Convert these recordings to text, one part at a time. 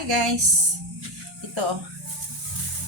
Hi guys! Ito,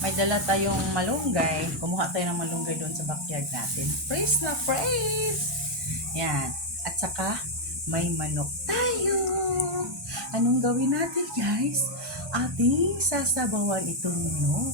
may dala tayong malunggay. Kumuha tayo ng malunggay doon sa backyard natin. Praise na praise! Yan. At saka, may manok tayo. Anong gawin natin guys? Ating sasabawan itong manok.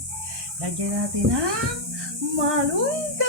Lagyan natin ng malunggay.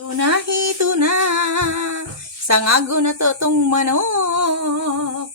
Tunahi, tuna. Sangago na to itong manok.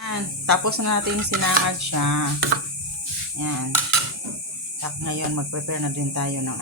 Yan. Tapos na natin sinangag siya. Yan. At ngayon, mag-prepare na din tayo ng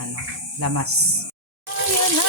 lamas. Ayan na.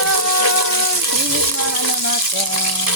Hinit na natin.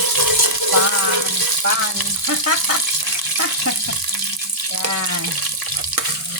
Pan. Yan.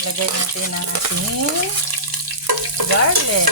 Lagay natin ang ating garlic.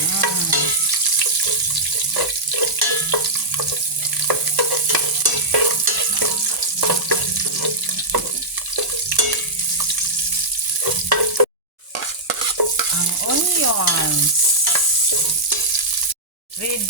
Yan. Ang onions. Red,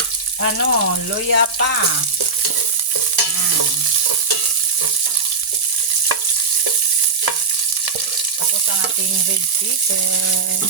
luya pa. Yan. Tapos ang ating red chicken.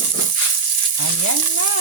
Ayan na.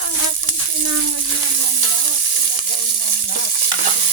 Ang ating sinangag na manok. Ilagay na natin.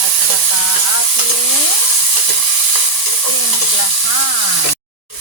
At saka ating timplahan.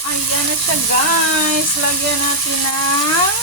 Ayan na siya guys. Lagyan natin ng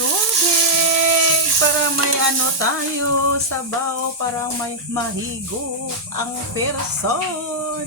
tubig para may tayo sabaw, para may mahigop ang person.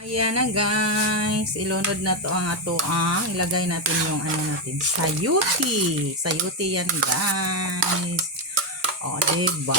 Ayan na guys. Ilunod na to ang atoang. Ilagay natin yung natin. Sayuti. Sayuti yan guys. O, diba?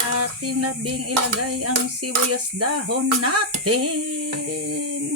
Atin na ding ilagay ang sibuyas dahon natin.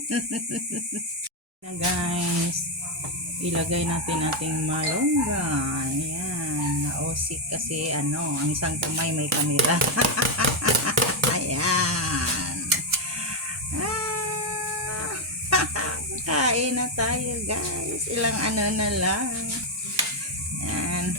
Na guys, ilagay natin ating malunggay. Ayan, naosik kasi ang isang kamay may kamera. Ayan. Kain na tayo guys. Ilang na lang. Ayan.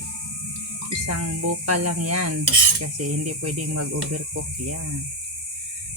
Isang buka lang yan. Kasi hindi pwedeng mag-overcook yan.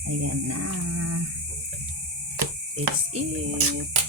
Ayan na. It's it.